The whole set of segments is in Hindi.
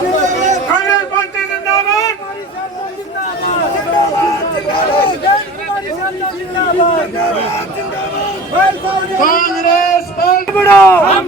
कांग्रेस पार्टी जिंदाबाद।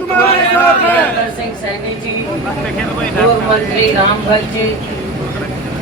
कांग्रेस सिंह सैनी जी, पूर्व मंत्री रामभर जी,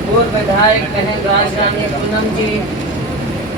पूर्व विधायक बहन राजरानी पूनम जी,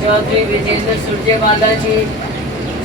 चौधरी विजेंद्र सुरजेवाला जी,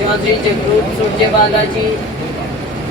चौधरी जगरूप सुरजेवाला जी,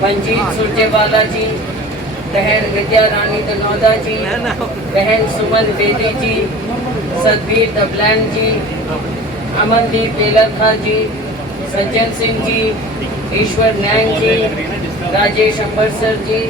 मंजीत सुरजेवाला जी, बहन विद्या रानी दनौदा जी, बहन सुमन बेदी जी, सतबीर दबलैन जी, अमनदीप बेलखा जी, सज्जन सिंह जी, ईश्वर नैंग जी, राजेश अंबरसर जी,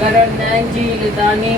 करण नैंग जी, लिदानी,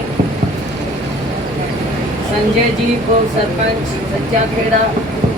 संजय जी को सरपंच सच्चा खेड़ा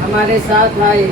हमारे साथ आए।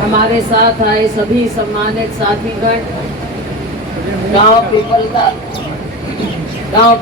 हमारे साथ आए सभी सम्मानित साथीगण, गांव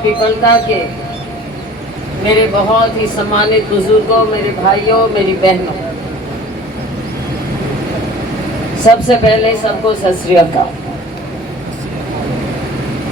पिपलदा के मेरे बहुत ही सम्मानित बुजुर्गों, मेरे भाइयों, मेरी बहनों, सबसे पहले सबको सत श्री अकाल।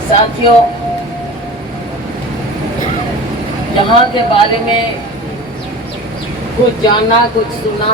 साथियों, यहाँ के बारे में कुछ जाना, कुछ सुना,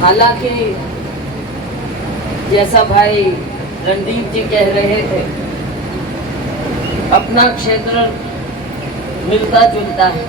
हालांकि जैसा भाई रणदीप जी कह रहे थे, अपना क्षेत्र मिलता जुलता है,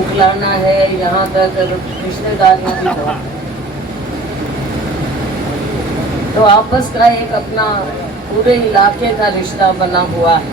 उखलाना है, यहाँ तक रिश्तेदारियों की तो आपस का एक अपना पूरे इलाके का रिश्ता बना हुआ है।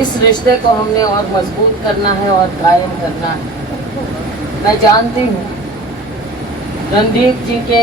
इस रिश्ते को हमने और मजबूत करना है और कायम करना है। मैं जानती हूँ रणदीप जी के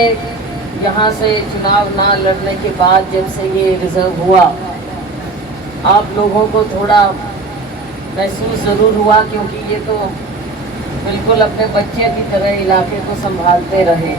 यहाँ से चुनाव ना लड़ने के बाद जब से ये रिजर्व हुआ, आप लोगों को थोड़ा महसूस ज़रूर हुआ, क्योंकि ये तो बिल्कुल अपने बच्चे की तरह इलाके को संभालते रहे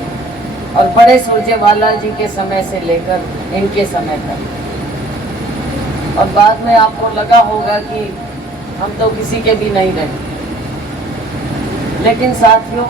और बड़े सुरजेवाला जी के समय से लेकर इनके समय तक। और बाद में आपको लगा होगा कि हम तो किसी के भी नहीं रहे, लेकिन साथियों,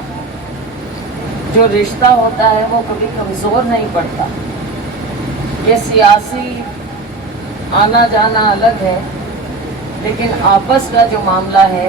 जो रिश्ता होता है वो कभी कमज़ोर नहीं पड़ता। ये सियासी आना जाना अलग है, लेकिन आपस का जो मामला है,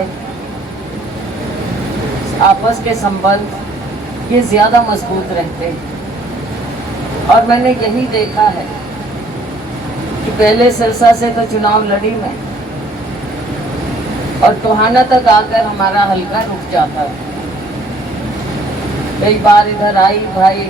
आपस के संबंध ये ज़्यादा मजबूत रहते हैं। और मैंने यही देखा है कि पहले सिरसा से तो चुनाव लड़ी मैं, और टोहाना तक आकर हमारा हल्का रुक जाता था। कई बार इधर आई भाई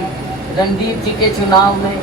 रणदीप जी के चुनाव में,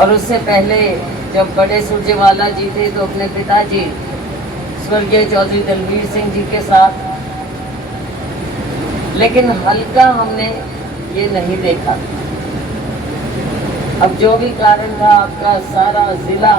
और उससे पहले जब बड़े सुरजेवाला जी थे तो अपने पिताजी स्वर्गीय चौधरी दलवीर सिंह जी के साथ, लेकिन हल्का हमने ये नहीं देखा। अब जो भी कारण था, आपका सारा जिला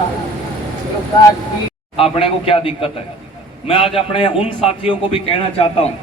जो काट पीट, अपने को क्या दिक्कत है। मैं आज अपने उन साथियों को भी कहना चाहता हूँ,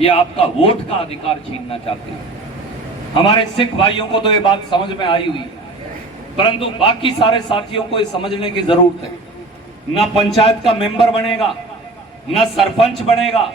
ये आपका वोट का अधिकार छीनना चाहते हैं। हमारे सिख भाइयों को तो ये बात समझ में आई हुई है, परंतु बाकी सारे साथियों को ये समझने की जरूरत है। ना पंचायत का मेंबर बनेगा, ना सरपंच बनेगा,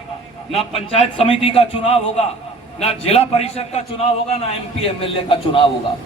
ना पंचायत समिति का चुनाव होगा, ना जिला परिषद का चुनाव होगा, ना MP MLA का चुनाव होगा।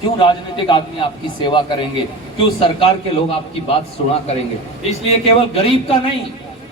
क्यों राजनीतिक आदमी आपकी सेवा करेंगे? क्यों सरकार के लोग आपकी बात सुना करेंगे? इसलिए केवल गरीब का नहीं,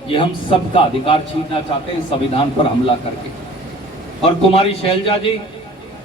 ये हम सबका अधिकार छीनना चाहते हैं संविधान पर हमला करके। और कुमारी शैलजा जी,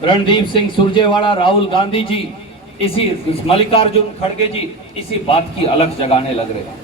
रणदीप सिंह सुरजेवाला, राहुल गांधी जी, इसी मल्लिकार्जुन खड़गे जी इसी बात की अलग जगाने लग रहे हैं।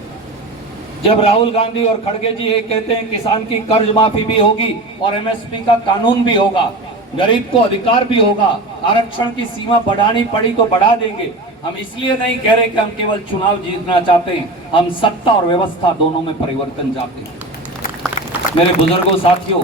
जब राहुल गांधी और खड़गे जी ये कहते हैं किसान की कर्ज माफी भी होगी और MSP का कानून भी होगा, गरीब को अधिकार भी होगा, आरक्षण की सीमा बढ़ानी पड़ी तो बढ़ा देंगे, हम इसलिए नहीं कह रहे कि हम केवल चुनाव जीतना चाहते हैं, हम सत्ता और व्यवस्था दोनों में परिवर्तन चाहते हैं। मेरे बुजुर्गों, साथियों,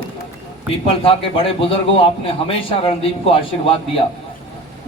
पीपलथा के बड़े बुजुर्गों, आपने हमेशा रणदीप को आशीर्वाद दिया।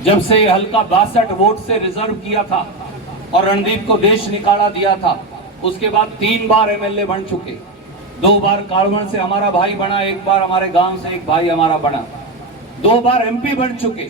जब से हल्का 62 वोट से रिजर्व किया था और रणदीप को देश निकाला दिया था, उसके बाद 3 बार MLA बन चुके, 2 बार कालवन से हमारा भाई बना, 1 बार हमारे गांव से एक भाई हमारा बना, 2 बार MP बन चुके।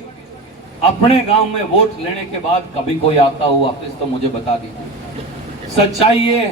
अपने गांव में वोट लेने के बाद कभी कोई आता हुआ वापस तो मुझे बता दीजिए। सच्चाई ये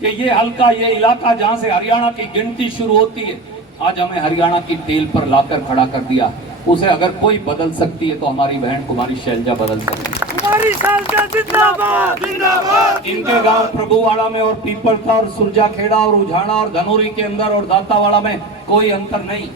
कि ये हल्का, ये इलाका जहां से हरियाणा की गिनती शुरू होती है, आज हमें हरियाणा की तेल पर लाकर खड़ा कर दिया। उसे अगर कोई बदल सकती है तो हमारी बहन कुमारी शैलजा बदल सकती है। कुमारी शैलजा जिंदाबाद जिंदाबाद। इनके गांव प्रभुवाड़ा में और पीपलता और सुरजाखेड़ा और उझाड़ा और धनोरी के अंदर और दातावाड़ा में कोई अंतर नहीं।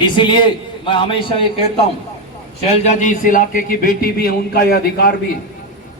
इसीलिए मैं हमेशा ये कहता हूं, शैलजा जी इस इलाके की बेटी भी है, उनका यह अधिकार भी है।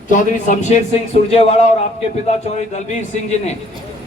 चौधरी शमशेर सिंह सुरजेवाड़ा और आपके पिता चौधरी दलबीर सिंह जी ने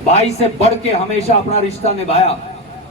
भाई से बढ़ के हमेशा अपना रिश्ता निभाया।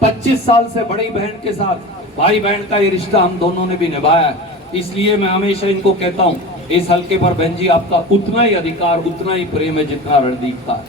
25 साल से बड़ी बहन के साथ भाई बहन का ये रिश्ता हम दोनों ने भी निभाया है। इसलिए मैं हमेशा इनको कहता हूं, इस हल्के पर बहन जी आपका उतना ही अधिकार, उतना ही प्रेम है जितना रणदीप का है,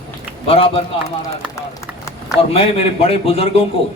बराबर का हमारा अधिकार। और मैं मेरे बड़े बुजुर्गों को,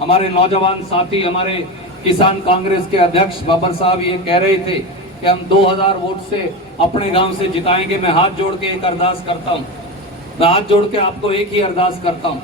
हमारे नौजवान साथी, हमारे किसान कांग्रेस के अध्यक्ष बाबर साहब ये कह रहे थे कि हम 2000 वोट से अपने गांव से जिताएंगे। मैं हाथ जोड़ के एक अरदास करता हूं, मैं हाथ जोड़ के आपको एक ही अरदास करता हूं,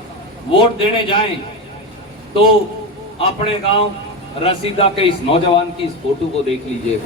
वोट देने जाएं तो अपने गांव रसीदा के इस नौजवान की इस फोटो को देख लीजिए।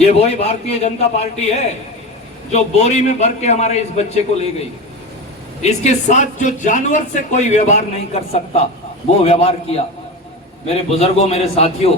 ये वही भारतीय जनता पार्टी है जो बोरी में भर के हमारे इस बच्चे को ले गई। इसके साथ जो जानवर से कोई व्यवहार नहीं कर सकता वो व्यवहार किया। मेरे बुजुर्गों, मेरे साथियों,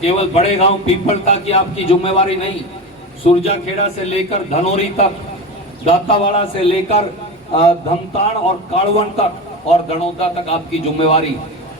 केवल बड़े गांव पीपलता की आपकी जिम्मेवारी नहीं, सुरजाखेड़ा से लेकर धनोरी तक, दातावाड़ा से लेकर धमतान और काड़वन तक और दड़ौदा तक आपकी जिम्मेवारी।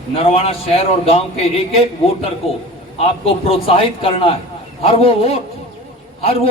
नरवाना शहर और गांव के एक एक वोटर को आपको प्रोत्साहित करना है। हर वो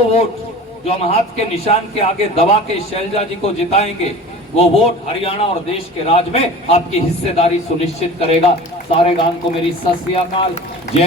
वोट जो हम हाथ के निशान के आगे दबा के शैलजा जी को जिताएंगे, वो वोट हरियाणा और देश के राज में आपकी हिस्सेदारी सुनिश्चित करेगा। सारे गांव को मेरी सत श्री अकाल, जय।